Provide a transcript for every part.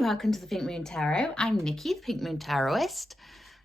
welcome to the Pink Moon Tarot. I'm Nikki, the Pink Moon Tarotist,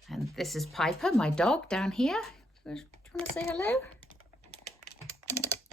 and this is Piper, my dog, down here. Do you want to say hello?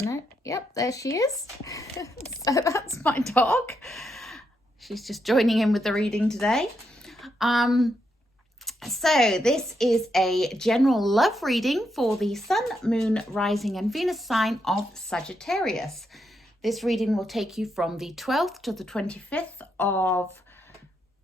No? Yep, there she is. So that's my dog. She's just joining in with the reading today. So this is a general love reading for the Sun, Moon, Rising and Venus sign of Sagittarius. This reading will take you from the 12th to the 25th of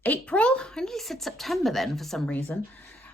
April. I nearly said September then for some reason.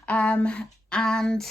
And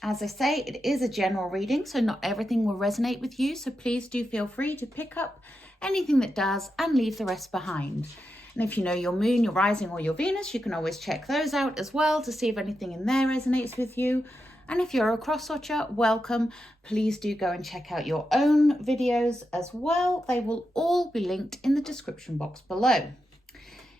as I say, it is a general reading, so not everything will resonate with you. So please do feel free to pick up anything that does and leave the rest behind. And if you know your moon, your rising or your Venus, you can always check those out as well to see if anything in there resonates with you. And if you're a cross-watcher, welcome. Please do go and check out your own videos as well. They will all be linked in the description box below.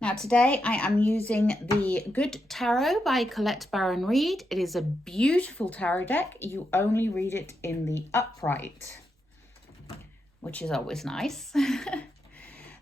Now today I am using the Good Tarot by Colette Baron Reid. It is a beautiful tarot deck. You only read it in the upright, which is always nice.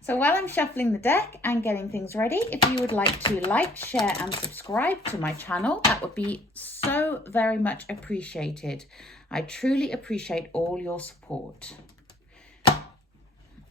So while I'm shuffling the deck and getting things ready, if you would like to like, share and subscribe to my channel, that would be so very much appreciated. I truly appreciate all your support.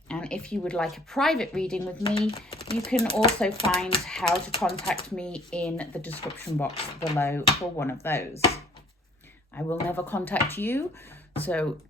And if you would like a private reading with me, you can also find how to contact me in the description box below for one of those. I will never contact you, so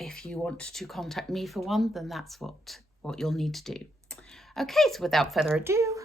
if you want to contact me for one, then that's what you'll need to do. Okay, so without further ado,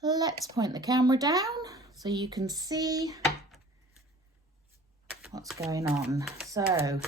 let's point the camera down so you can see what's going on. So,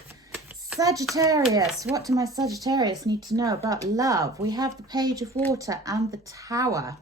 Sagittarius, what do my Sagittarius need to know about love? We have the Page of Water and the Tower.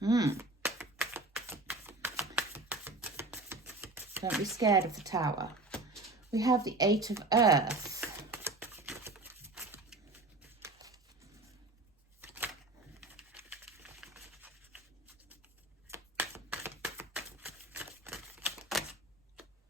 Don't be scared of the Tower. We have the Eight of Earth.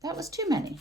That was too many.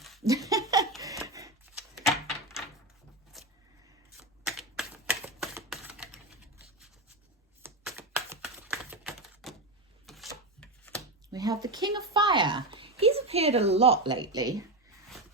We have the King of Fire. He's appeared a lot lately.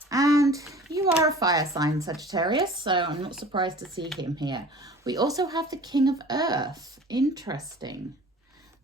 And you are a fire sign, Sagittarius, so I'm not surprised to see him here. We also have the King of Earth. Interesting.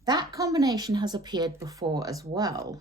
That combination has appeared before as well.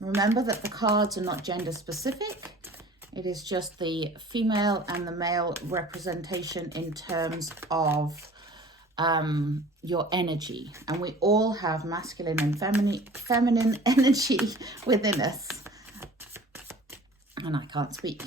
Remember that the cards are not gender specific. It is just the female and the male representation in terms of your energy. And we all have masculine and feminine energy within us. And I can't speak.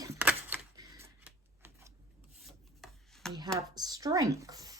We have strength.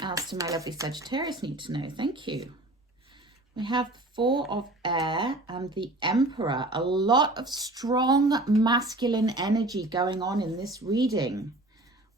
Else do my lovely Sagittarius need to know? Thank you. We have the Four of Air and the Emperor. A lot of strong masculine energy going on in this reading.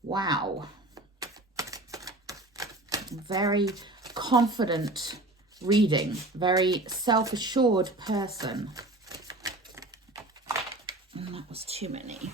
Wow. Very confident reading. Very self-assured person. And that was too many.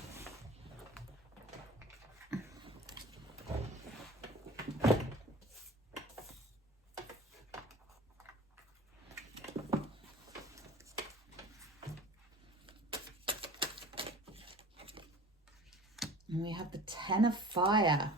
And we have the Ten of Fire.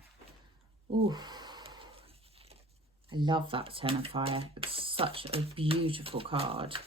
Ooh, I love that Ten of Fire. It's such a beautiful card.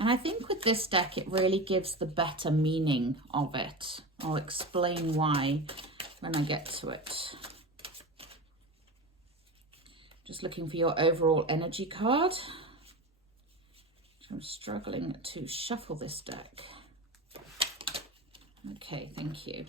And I think with this deck, it really gives the better meaning of it. I'll explain why when I get to it. Just looking for your overall energy card. I'm struggling to shuffle this deck. Okay, thank you.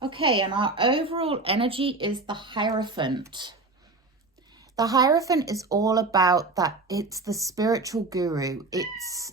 Okay, and our overall energy is the Hierophant. The Hierophant is all about that. It's the spiritual guru. It's,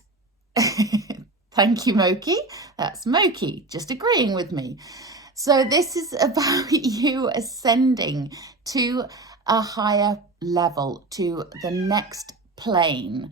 thank you, Moki. That's Moki, just agreeing with me. So this is about you ascending to a higher level, to the next plane.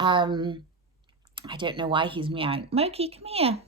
I don't know why he's meowing. Moki, come here.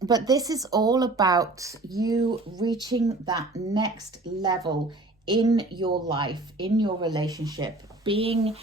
But this is all about you reaching that next level in your life, in your relationship, being,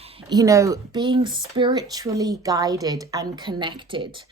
being spiritually guided and connected.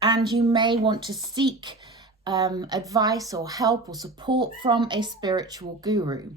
And you may want to seek advice or help or support from a spiritual guru.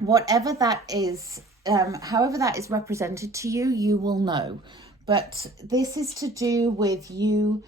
Whatever that is, however that is represented to you, you will know. But this is to do with you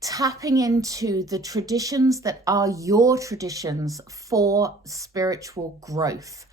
tapping into the traditions that are your traditions for spiritual growth.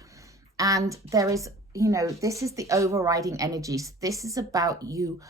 And there is, this is the overriding energy. So this is about you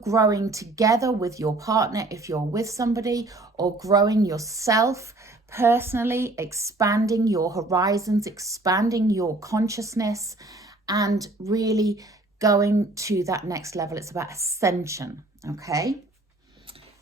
growing together with your partner if you're with somebody, or growing yourself personally, expanding your horizons, expanding your consciousness, and really going to that next level. It's about ascension, okay?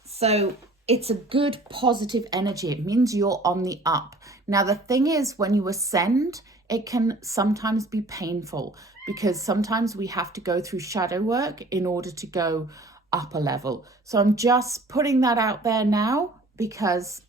So it's a good positive energy. It means you're on the up. Now, the thing is, when you ascend, it can sometimes be painful, because sometimes we have to go through shadow work in order to go up a level. So I'm just putting that out there now, because,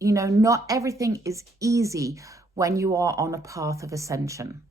not everything is easy when you are on a path of ascension.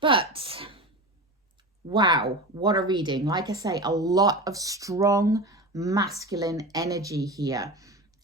But wow, what a reading. Like I say, a lot of strong masculine energy here,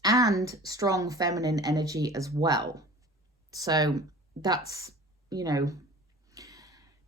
and strong feminine energy as well. So that's,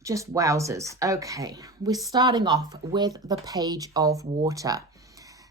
just wowzers. Okay, we're starting off with the Page of Water.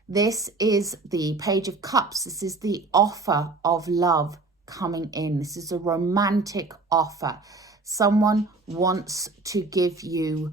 This is the Page of Cups. This is the offer of love coming in. This is a romantic offer. Someone wants to give you,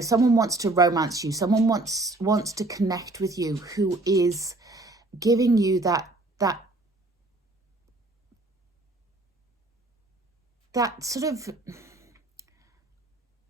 someone wants to romance you. Someone wants to connect with you, who is giving you that sort of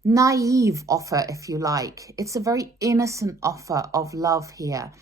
naive offer, if you like. It's a very innocent offer of love here.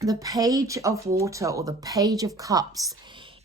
The Page of Water, or the Page of Cups,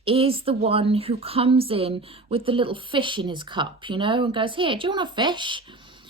is the one who comes in with the little fish in his cup, and goes, here, do you want a fish?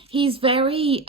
He's very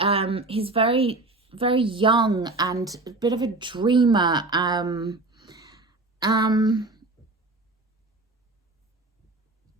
very young and a bit of a dreamer.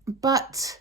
But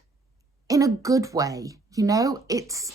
in a good way, it's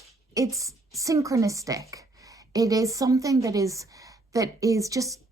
synchronistic. It is something that is just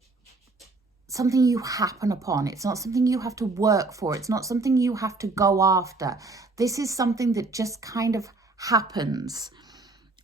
something you happen upon. It's not something you have to work for. It's not something you have to go after. This is something that just kind of happens.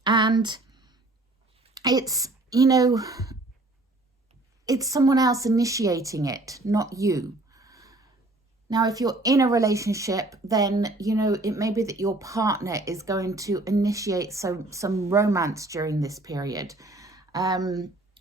And it's, it's someone else initiating it, not you. Now, if you're in a relationship, then, it may be that your partner is going to initiate some romance during this period.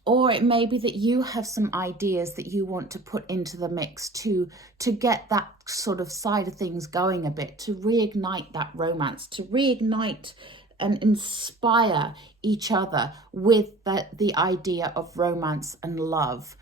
Or it may be that you have some ideas that you want to put into the mix to get that sort of side of things going a bit, to reignite that romance, to reignite and inspire each other with the idea of romance and love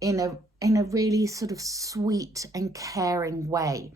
in a really sort of sweet and caring way.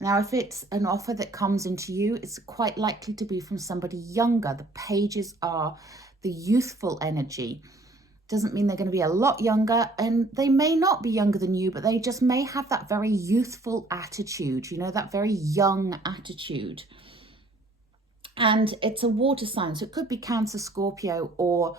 Now, if it's an offer that comes into you, it's quite likely to be from somebody younger. The pages are the youthful energy. Doesn't mean they're going to be a lot younger, and they may not be younger than you, but they just may have that very youthful attitude, that very young attitude. And it's a water sign, so it could be Cancer, Scorpio, or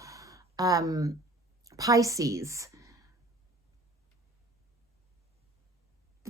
Pisces.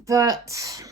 But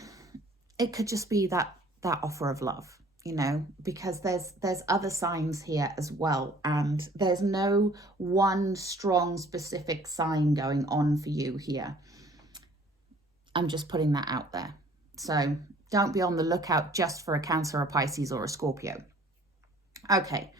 it could just be that offer of love, because there's other signs here as well, and there's no one strong specific sign going on for you here. I'm just putting that out there. So don't be on the lookout just for a Cancer, a Pisces, or a Scorpio. Okay.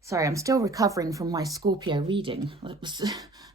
Sorry, I'm still recovering from my Scorpio reading.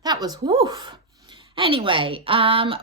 That was woof. Anyway,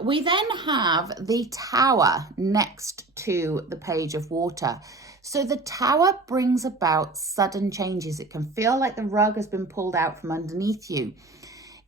we then have the Tower next to the Page of Water. So the Tower brings about sudden changes. It can feel like the rug has been pulled out from underneath you.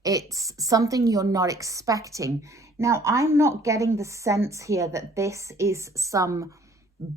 It's something you're not expecting. Now, I'm not getting the sense here that this is some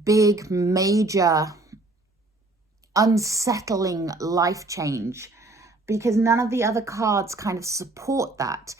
big, major, unsettling life change, because none of the other cards kind of support that.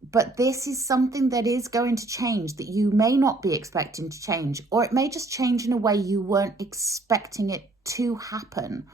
But this is something that is going to change, that you may not be expecting to change, or it may just change in a way you weren't expecting it to happen.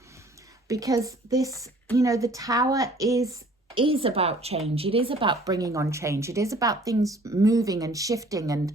Because this, you know, the Tower is about change. It is about bringing on change. It is about things moving and shifting and,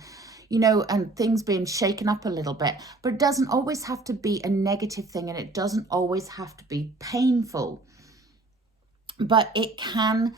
you know, and things being shaken up a little bit. But it doesn't always have to be a negative thing, and it doesn't always have to be painful. But it can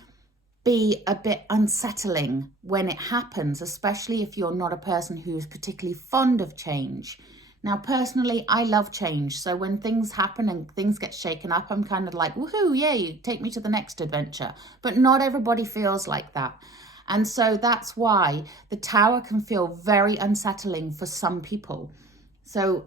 be a bit unsettling when it happens, especially if you're not a person who's particularly fond of change. Now, personally, I love change. So when things happen and things get shaken up, I'm kind of like, woohoo, yay, take me to the next adventure. But not everybody feels like that. And so that's why the Tower can feel very unsettling for some people. So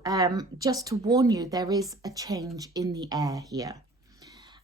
just to warn you, there is a change in the air here.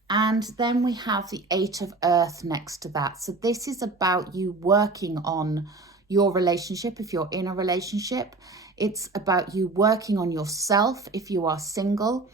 And then we have the Eight of Earth next to that. So this is about you working on your relationship if you're in a relationship. It's about you working on yourself if you are single.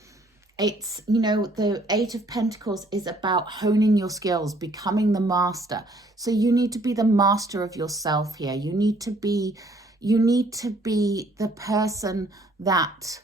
It's, you know, the Eight of Pentacles is about honing your skills, becoming the master. So you need to be the master of yourself here. You need to be the person that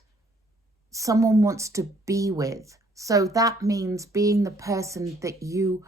someone wants to be with. So that means being the person that you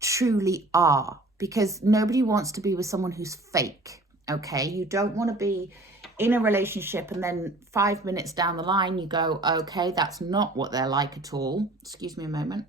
truly are, because nobody wants to be with someone who's fake, okay? You don't want to be in a relationship and then 5 minutes down the line you go, okay, that's not what they're like at all. Excuse me a moment.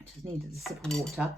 I just needed a sip of water.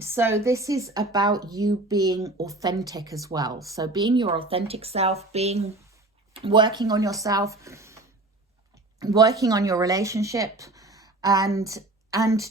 So this is about you being authentic as well. So being your authentic self, working on yourself, working on your relationship, and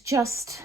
just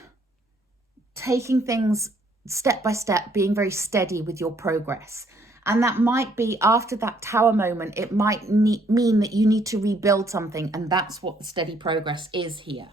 taking things step by step, being very steady with your progress. And that might be after that Tower moment, it might mean that you need to rebuild something, and that's what the steady progress is here.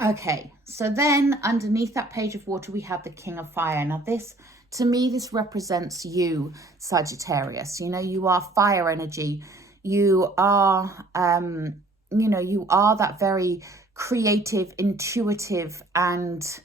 Okay, so then underneath that Page of Water, we have the King of Fire. Now this, to me, this represents you, Sagittarius. You know, you are fire energy. You are, you know, you are that very creative, intuitive, and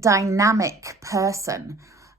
dynamic person.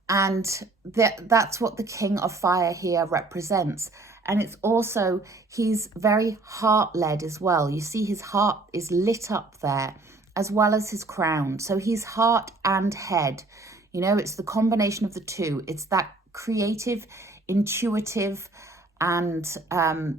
And that's what the King of Fire here represents. And it's also, he's very heart-led as well. You see his heart is lit up there, as well as his crown. So he's heart and head. You know, it's the combination of the two. It's that creative, intuitive, and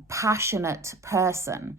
passionate person.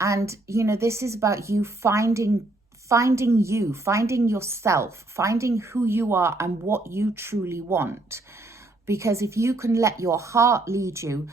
And, you know, this is about you finding you, finding yourself, finding who you are and what you truly want. Because if you can let your heart lead you,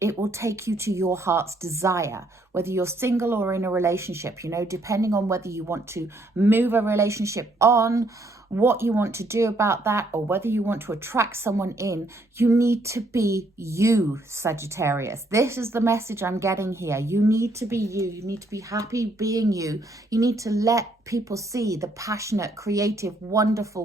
it will take you to your heart's desire, whether you're single or in a relationship, you know, depending on whether you want to move a relationship on, what you want to do about that, or whether you want to attract someone in. You need to be you, Sagittarius. This is the message I'm getting here. You need to be you. You need to be happy being you. You need to let people see the passionate, creative, wonderful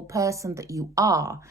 person that you are,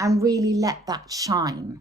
and really let that shine.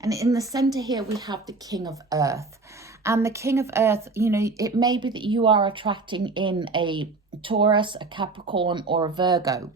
And in the center here, we have the King of Earth. And the King of Earth, you know, it may be that you are attracting in a Taurus, a Capricorn, or a Virgo.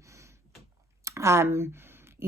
You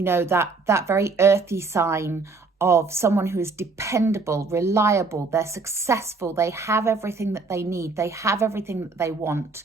know, that very earthy sign of someone who is dependable, reliable, they're successful, they have everything that they need, they have everything that they want,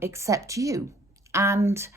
except you. And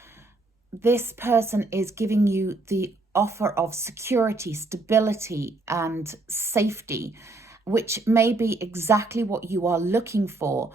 this person is giving you the offer of security, stability, and safety, which may be exactly what you are looking for.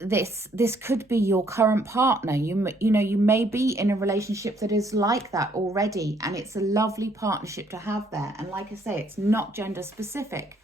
This could be your current partner. You know, you may be in a relationship that is like that already, and it's a lovely partnership to have there. And like I say, it's not gender specific,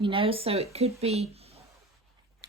you know, so it could be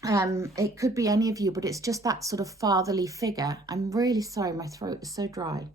any of you, but it's just that sort of fatherly figure. I'm really sorry, my throat is so dry.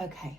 Okay.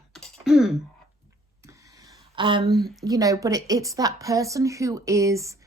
You know, but it's that person who is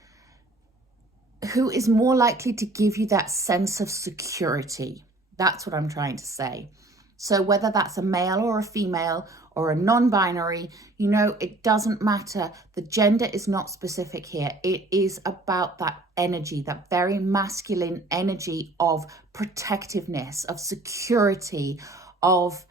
who is more likely to give you that sense of security. That's what I'm trying to say. So whether that's a male or a female or a non-binary, you know, it doesn't matter. The gender is not specific here. It is about that energy, that very masculine energy of protectiveness, of security, of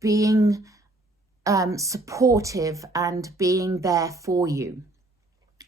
being supportive and being there for you.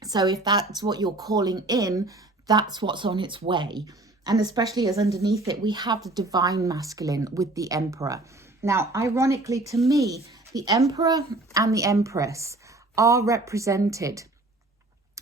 So if that's what you're calling in, that's what's on its way. And especially as underneath it, we have the divine masculine with the Emperor. Now, ironically to me, the Emperor and the Empress are represented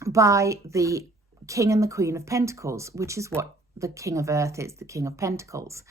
by the King and the Queen of Pentacles, which is what the King of Earth is, the King of Pentacles.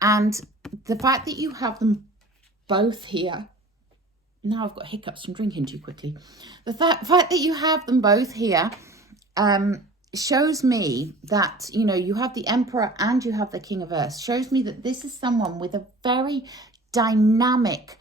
And the fact that you have them both here, now I've got hiccups from drinking too quickly. The fact that you have them both here shows me that, you know, you have the Emperor and you have the King of Earth, shows me that this is someone with a very dynamic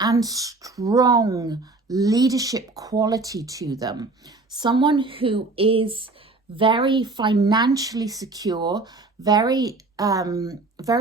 and strong leadership quality to them. Someone who is very financially secure, very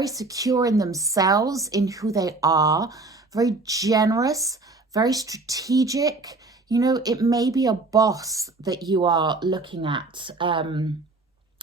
secure in themselves, in who they are, very generous, very strategic. You know, it may be a boss that you are looking at,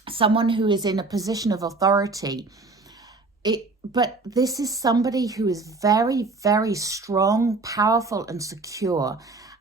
someone who is in a position of authority. But this is somebody who is very, very strong, powerful, and secure.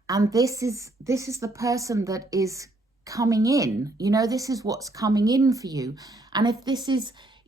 And this is the person that is coming in. You know, this is what's coming in for you. And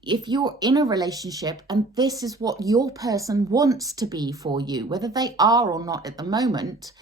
if you're in a relationship and this is what your person wants to be for you, whether they are or not at the moment,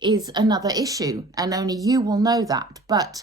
is another issue, and only you will know that. But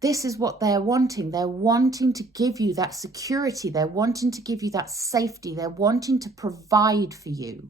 this is what they're wanting. They're wanting to give you that security. They're wanting to give you that safety. They're wanting to provide for you,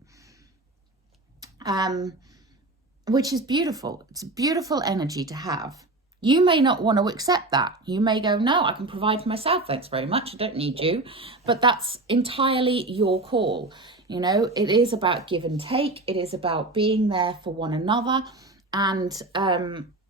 which is beautiful. It's a beautiful energy to have. You may not want to accept that. You may go, no, I can provide for myself. Thanks very much. I don't need you. But that's entirely your call. You know, it is about give and take. It is about being there for one another, and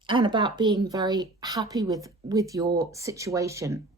about being very happy with your situation.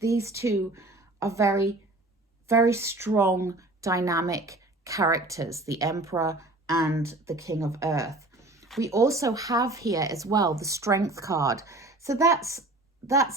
These two are very, very strong, dynamic characters, the Emperor and the King of Earth. We also have here as well the Strength card. So that's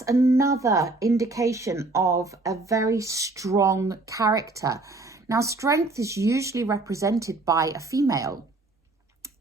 another indication of a very strong character. Now, strength is usually represented by a female.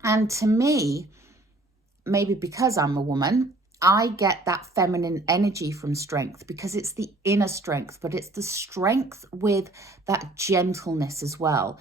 And to me, maybe because I'm a woman, I get that feminine energy from strength, because it's the inner strength, but it's the strength with that gentleness as well.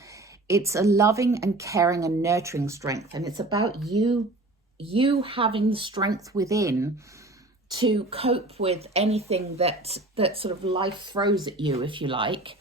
It's a loving and caring and nurturing strength. And it's about you having the strength within to cope with anything that sort of life throws at you, if you like.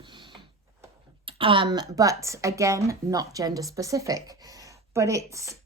But again, not gender specific, but it's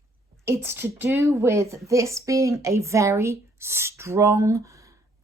to do with this being a very strong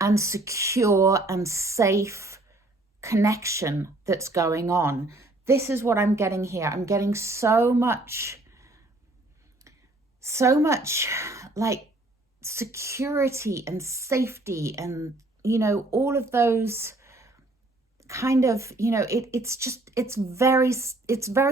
and secure and safe connection that's going on. This is what I'm getting here. I'm getting so much like security and safety and, you know, all of those kind of, you know, it's very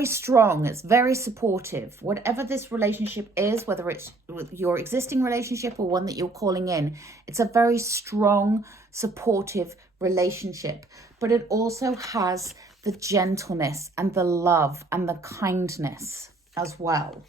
strong. It's very supportive. Whatever this relationship is, whether it's with your existing relationship or one that you're calling in, it's a very strong, supportive relationship. But it also has the gentleness and the love and the kindness as well.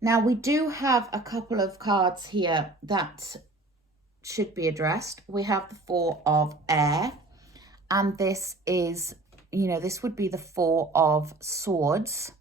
Now, we do have a couple of cards here that should be addressed. We have the Four of Air, and this is, you know, this would be the Four of Swords.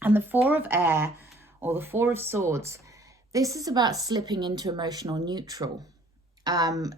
And the Four of Air, or the Four of Swords, this is about slipping into emotional neutral.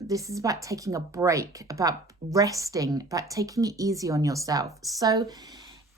This is about taking a break, about resting, about taking it easy on yourself. So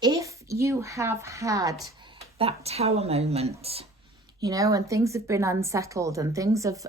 if you have had that tower moment, you know, and things have been unsettled and things have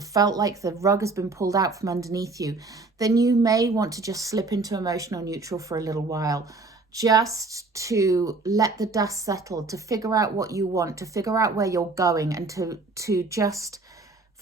felt like the rug has been pulled out from underneath you, then you may want to just slip into emotional neutral for a little while, just to let the dust settle, to figure out what you want, to figure out where you're going, and to just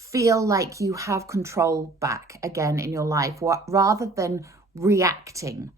feel like you have control back again in your life, rather than reacting,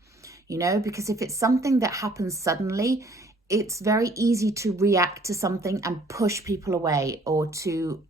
you know, because if it's something that happens suddenly, it's very easy to react to something and push people away, or to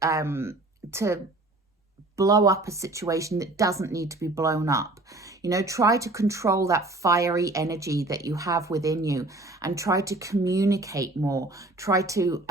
blow up a situation that doesn't need to be blown up. You know, try to control that fiery energy that you have within you, and try to communicate more. Try to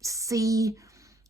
see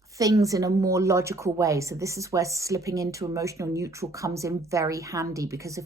things in a more logical way. So this is where slipping into emotional neutral comes in very handy, because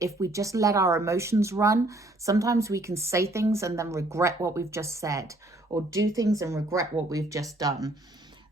if we just let our emotions run, sometimes we can say things and then regret what we've just said, or do things and regret what we've just done.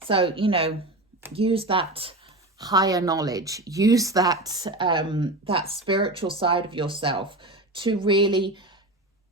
So, you know, use that higher knowledge, use that that spiritual side of yourself to really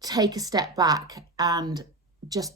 take a step back and just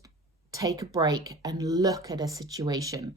take a break and look at a situation,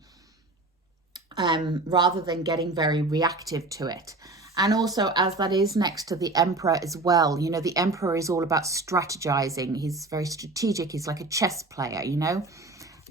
rather than getting very reactive to it. And also, as that is next to the Emperor as well, you know, the Emperor is all about strategizing. He's very strategic. He's like a chess player, you know.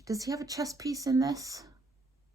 Does he have a chess piece in this?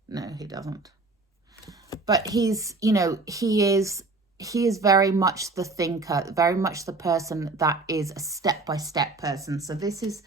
No, he doesn't. But he's, you know, he is very much the thinker, very much the person that is a step-by-step person. So this is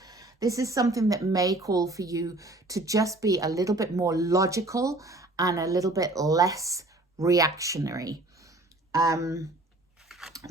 something that may call for you to just be a little bit more logical and a little bit less reactionary.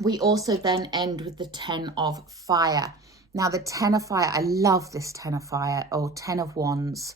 We also then end with the 10 of Fire. Now, the 10 of Fire, I love this 10 of Fire, or 10 of Wands,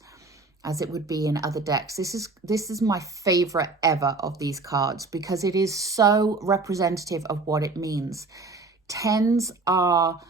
as it would be in other decks. This is my favorite ever of these cards, because it is so representative of what it means. 10s are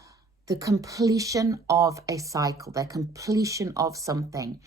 the completion of a cycle, the completion of something.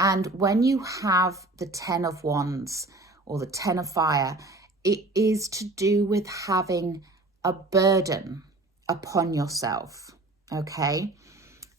And when you have the 10 of Wands or the 10 of Fire, it is to do with having a burden upon yourself, okay?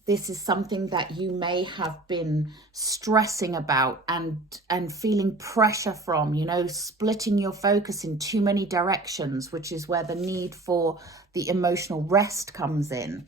This is something that you may have been stressing about and feeling pressure from, you know, splitting your focus in too many directions, which is where the need for the emotional rest comes in.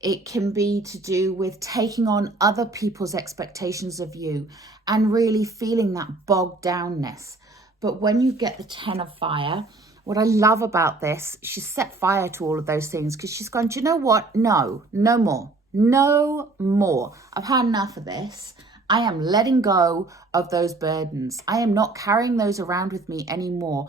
It can be to do with taking on other people's expectations of you and really feeling that bogged downness. But when you get the 10 of Fire, what I love about this, she's set fire to all of those things, because she's gone, do you know what? No more. No more. I've had enough of this. I am letting go of those burdens. I am not carrying those around with me anymore.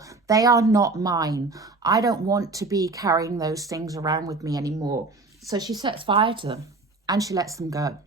They are not mine. I don't want to be carrying those things around with me anymore. So she sets fire to them and she lets them go.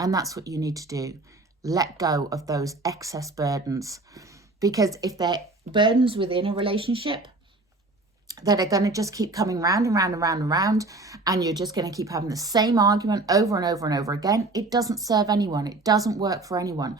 And that's what you need to do. Let go of those excess burdens. Because if they're burdens within a relationship that are going to just keep coming round and round and round and round, and you're just going to keep having the same argument over and over and over again, it doesn't serve anyone. It doesn't work for anyone.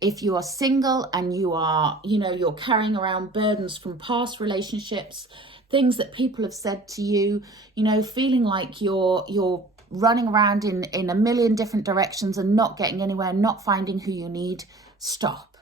If you are single and you are, you know, you're carrying around burdens from past relationships, things that people have said to you, you know, feeling like you're running around in a million different directions and not getting anywhere, not finding who you need, stop.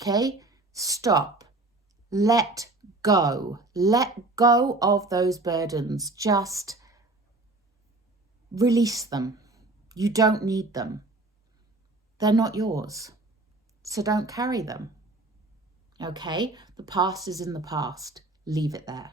Okay? Stop. Let go. Let go of those burdens. Just release them. You don't need them. They're not yours. So don't carry them. Okay? The past is in the past. Leave it there.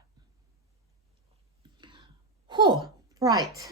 Whew, right.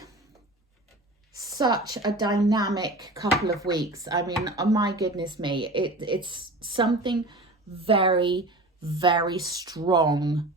Such a dynamic couple of weeks. I mean, oh my goodness me, it's something very, very strong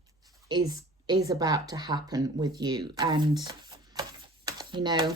is about to happen with you. And, you know,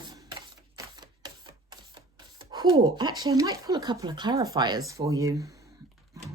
actually, I might pull a couple of clarifiers for you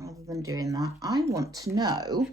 rather than doing that. I want to know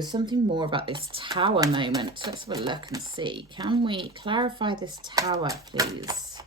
something more about this Tower moment. Let's have a look and see. Can we clarify this Tower, please?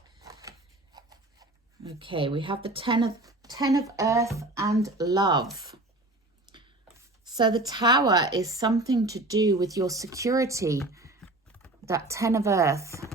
Okay, we have the 10 of Earth and Love. So the Tower is something to do with your security. That 10 of Earth.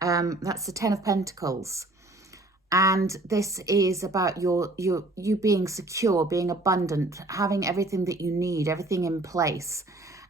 That's the 10 of Pentacles. And this is about you being secure, being abundant, having everything that you need, everything in place.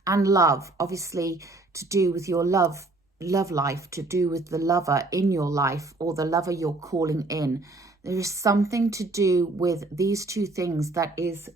And love, obviously, to do with your love love life, to do with the lover in your life or the lover you're calling in. There is something to do with these two things that is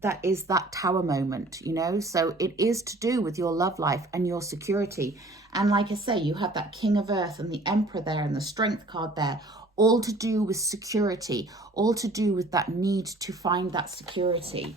that tower moment, you know. So it is to do with your love life and your security. And like I say, you have that King of Earth and the Emperor there and the Strength card there, all to do with security, all to do with that need to find that security.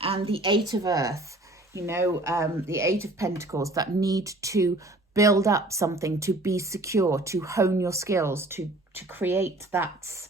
And the Eight of Earth, you know, the Eight of Pentacles, that need to build up something, to be secure, to hone your skills, to create that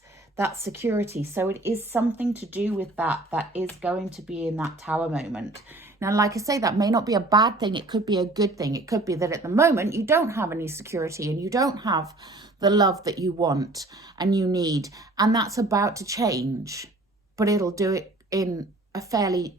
security. So it is something to do with that is going to be in that tower moment. Now, like I say, that may not be a bad thing. It could be a good thing. It could be that at the moment you don't have any security and you don't have the love that you want and you need. And that's about to change, but it'll do it in a fairly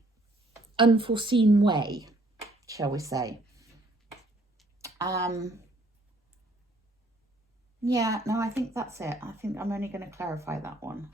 unforeseen way, shall we say. Yeah, no, I think that's it. I think I'm only going to clarify that one.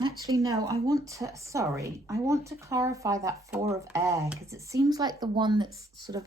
Actually, no, I want to clarify that Four of Air, because it seems like the one that's sort of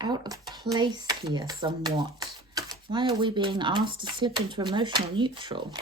out of place here somewhat. Why are we being asked to slip into emotional neutral?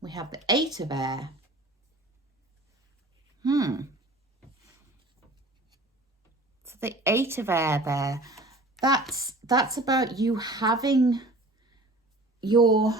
We have the Eight of Air. So the Eight of Air there, that's about you having your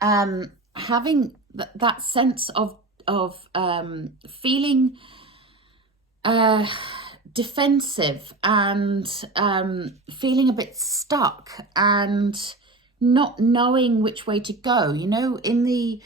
having that sense of feeling defensive and feeling a bit stuck and not knowing which way to go. You know, in the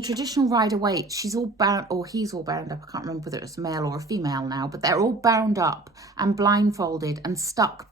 traditional Rider-Waite, she's all bound, or he's all bound up. I can't remember whether it's a male or a female now, but they're all bound up and blindfolded and stuck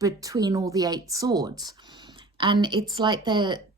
between all the 8 swords. And it's like they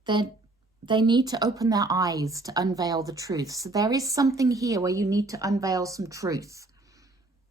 need to open their eyes to unveil the truth. So there is something here where you need to unveil some truth.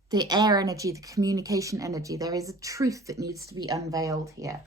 The air energy, the communication energy, there is a truth that needs to be unveiled here.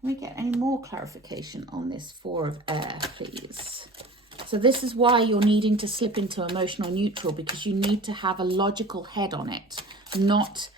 Can we get any more clarification on this Four of Air, please? So this is why you're needing to slip into emotional neutral, because you need to have a logical head on it, not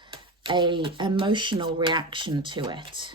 a emotional reaction to it.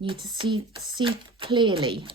You need to see clearly.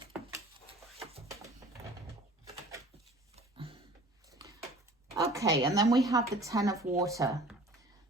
Okay, and then we have the Ten of Water.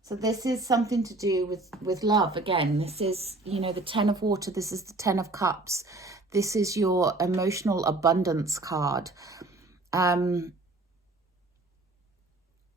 So this is something to do with love. Again, this is, you know, the Ten of Water. This is the Ten of Cups. This is your emotional abundance card.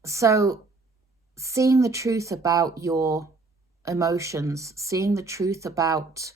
So seeing the truth about your emotions, seeing the truth about,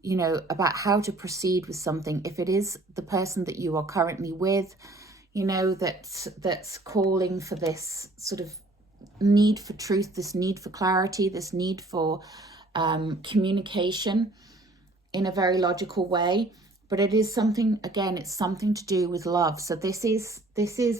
you know, about how to proceed with something. If it is the person that you are currently with, you know, that's calling for this sort of need for truth, this need for clarity, this need for communication in a very logical way. But it is something, again, it's something to do with love. So this is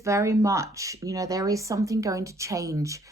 very much, you know, there is something going to change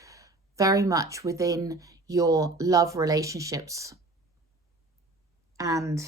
very much within your love relationships. And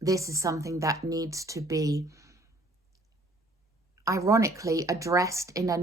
this is something that needs to be, ironically, addressed in a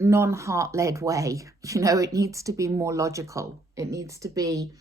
non-heart-led way. You know, it needs to be more logical. It needs to be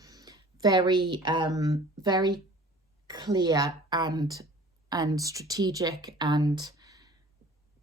very, very clear and strategic and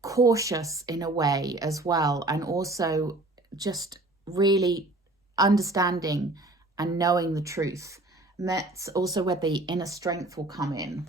cautious in a way as well. And also just really understanding and knowing the truth. And that's also where the inner strength will come in.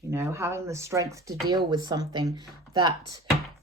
You know, having the strength to deal with something that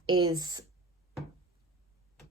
is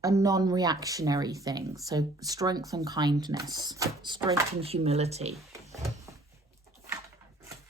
a non-reactionary thing. So strength and kindness, strength and humility.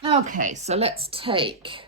Okay, so let's take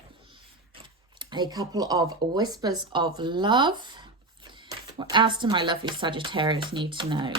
a couple of whispers of love. What else do my lovely Sagittarius need to know?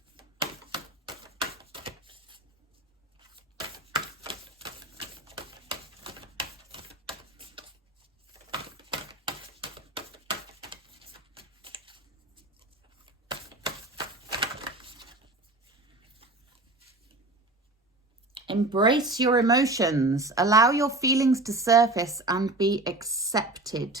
Embrace your emotions. Allow your feelings to surface and be accepted.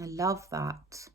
I love that.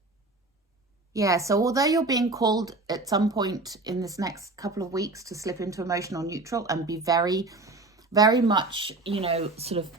Yeah, so although you're being called at some point in this next couple of weeks to slip into emotional neutral and be very, very much, you know, sort of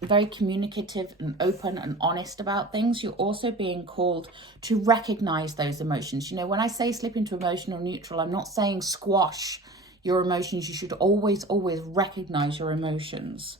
very communicative and open and honest about things, you're also being called to recognize those emotions. You know, when I say slip into emotional neutral, I'm not saying squash your emotions. You should always, always recognize your emotions.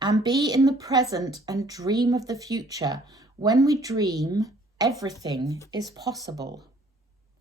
And be in the present and dream of the future. When we dream, everything is possible.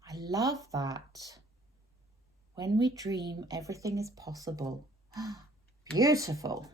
I love that. When we dream, everything is possible. Beautiful.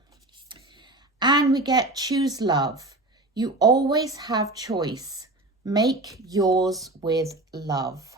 And we get choose love. You always have choice. Make yours with love.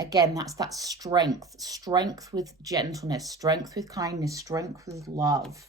Again, that's that strength. Strength with gentleness, strength with kindness, strength with love.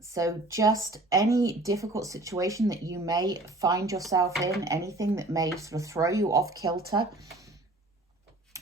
So just any difficult situation that you may find yourself in, anything that may sort of throw you off kilter,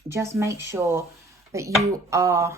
just make sure that you are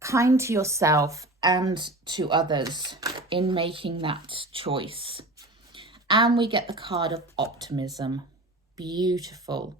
kind to yourself and to others in making that choice. And we get the card of optimism. Beautiful.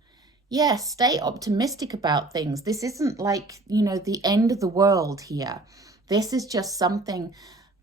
Yes, stay optimistic about things. This isn't like, you know, the end of the world here. This is just something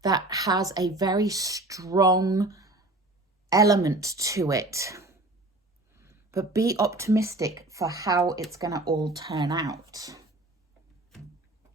that has a very strong element to it. But be optimistic for how it's going to all turn out.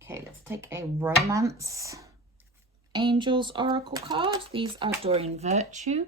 Okay, let's take a Romance Angels Oracle card. These are Dorian Virtue.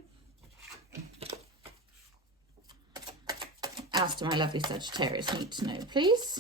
As to my lovely Sagittarius need to know, please.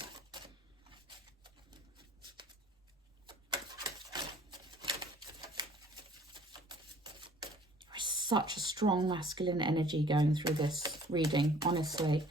There's such a strong masculine energy going through this reading, honestly.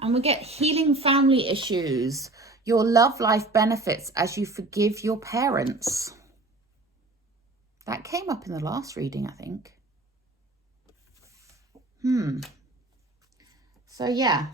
And we get healing family issues. Your love life benefits as you forgive your parents. That came up in the last reading, I think. So yeah,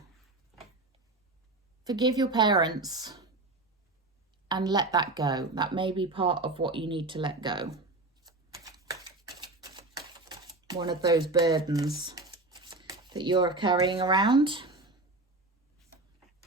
forgive your parents and let that go. That may be part of what you need to let go. One of those burdens that you're carrying around,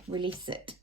release it.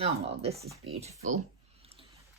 Oh, this is beautiful.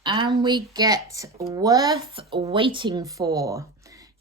And we get worth waiting for.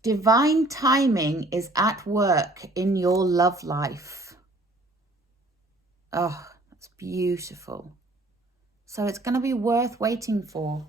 Divine timing is at work in your love life. Oh, that's beautiful. So it's going to be worth waiting for.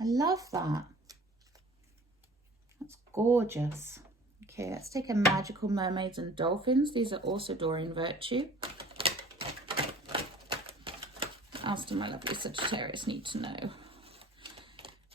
I love that. That's gorgeous. Okay, let's take a Magical Mermaids and Dolphins. These are also Dorian Virtue. Else do my lovely Sagittarius need to know?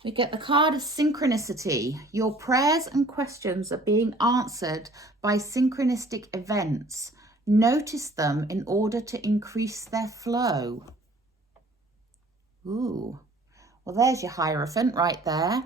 We get the card of synchronicity. Your prayers and questions are being answered by synchronistic events. Notice them in order to increase their flow. Ooh, well, there's your Hierophant right there.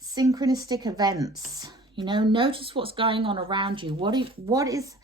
Synchronistic events. You know, notice what's going on around you. What is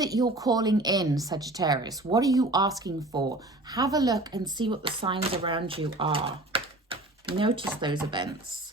it you're calling in, Sagittarius? What are you asking for? Have a look and see what the signs around you are. Notice those events.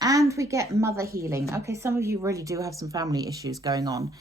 And we get mother healing. Okay, some of you really do have some family issues going on.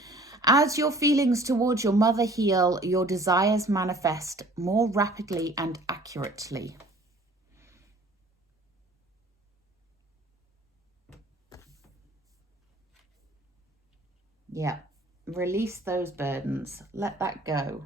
As your feelings towards your mother heal, your desires manifest more rapidly and accurately. Yeah. Release those burdens. Let that go.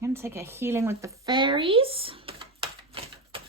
I'm going to take a healing with the fairies.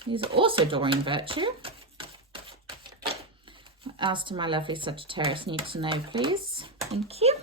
These are also Dorian Virtue. What else do my lovely Sagittarius need to know, please? Thank you.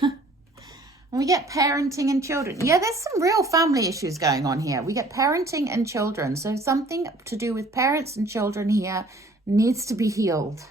And we get parenting and children. Yeah, there's some real family issues going on here. We get parenting and children. So something to do with parents and children here needs to be healed.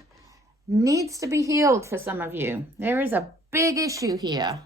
Needs to be healed for some of you. There is a big issue here.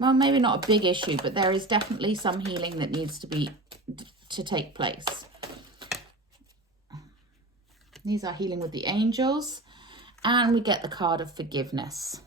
well, maybe not a big issue, but there is definitely some healing that needs to take place. These are healing with the angels. And we get the card of forgiveness.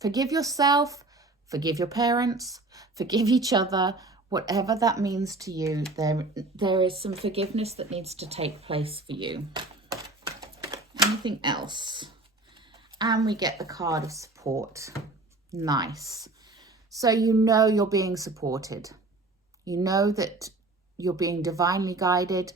Forgive yourself, forgive your parents, forgive each other, whatever that means to you. There is some forgiveness that needs to take place for you. Anything else? And we get the card of support. Nice. So you know you're being supported. You know that you're being divinely guided,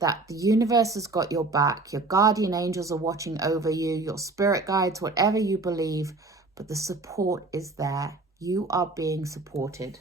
that the universe has got your back. Your guardian angels are watching over you, your spirit guides, whatever you believe, but the support is there. You are being supported.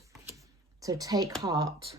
So take heart,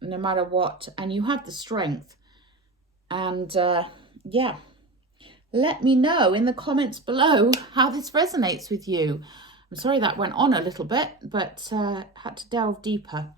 no matter what, and you have the strength. And yeah, let me know in the comments below how this resonates with you. I'm sorry that went on a little bit, but had to delve deeper.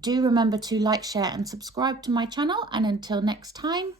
Do remember to like, share and subscribe to my channel. And until next time,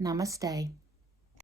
namaste.